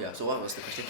yeah, so what was the question?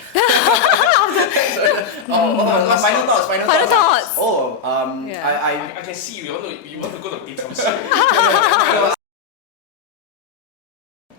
Final thoughts. Final thoughts. I can see you want to go to details.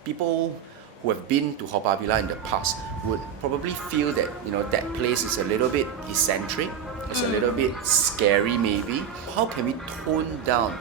People who have been to Haw Par Villa in the past would probably feel that that place is a little bit eccentric, it's a little bit scary maybe. How can we tone down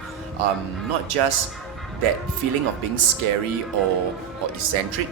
not just that feeling of being scary or eccentric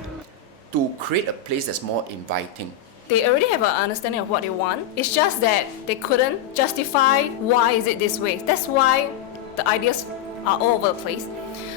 to create a place that's more inviting? They already have an understanding of what they want. It's just that they couldn't justify why is it this way. That's why the ideas are all over the place.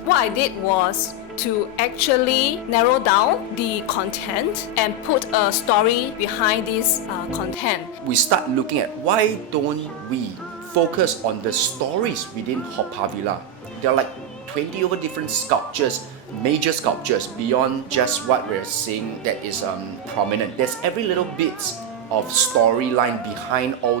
What I did was to actually narrow down the content and put a story behind this content. We start looking at why don't we focus on the stories within Haw Par Villa. There are like 20 over different sculptures, major sculptures beyond just what we're seeing that is prominent. There's every little bit of storyline behind all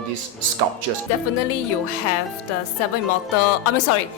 these sculptures. Definitely you have the the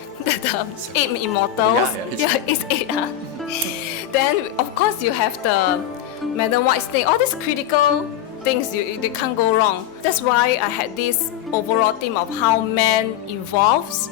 8 immortals. It's 8. Then of course you have the Madam White's thing. All these critical things they can't go wrong. That's why I had this overall theme of how man evolves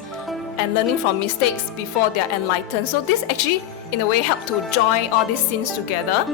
and learning from mistakes before they're enlightened. So this actually in a way helped to join all these scenes together.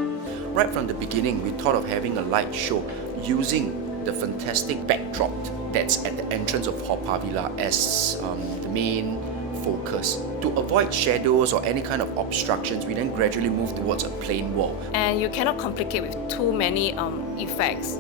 Right from the beginning, we thought of having a light show using the fantastic backdrop that's at the entrance of Haw Par Villa as the main focus. To avoid shadows or any kind of obstructions, we then gradually moved towards a plain wall. And you cannot complicate with too many effects.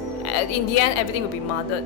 In the end, everything will be muddled.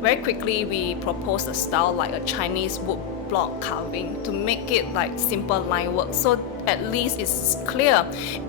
Very quickly, we proposed a style like a Chinese wood block carving to make it like simple line work, so at least it's clear.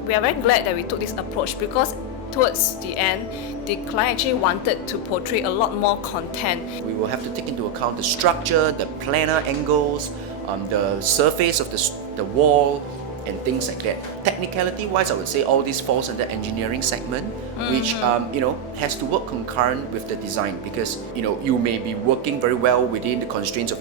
We are very glad that we took this approach because towards the end, the client actually wanted to portray a lot more content. We will have to take into account the structure, the planar angles, the surface of the wall, and things like that. Technicality-wise, I would say all this falls under engineering segment, which has to work concurrent with the design because you may be working very well within the constraints of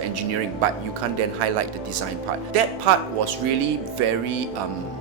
engineering, but you can't then highlight the design part. That part was really very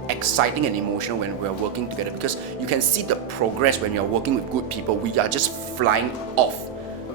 exciting and emotional when we are working together because you can see the progress when you are working with good people. We are just flying off.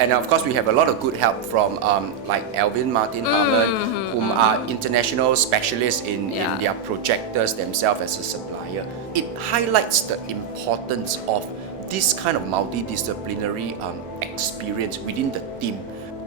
And of course, we have a lot of good help from like Alvin, Martin, Ahmed, whom are international specialists in their projectors themselves as a supplier. It highlights the importance of this kind of multidisciplinary experience within the team.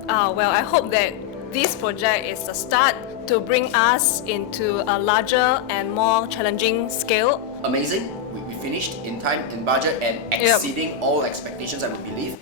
Well, I hope that this project is a start to bring us into a larger and more challenging scale. Amazing. We finished in time, in budget, and exceeding all expectations, I would believe.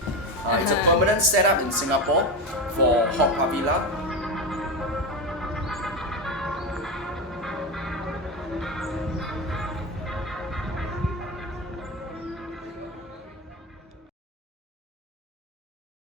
It's a permanent setup in Singapore for Haw Par Villa.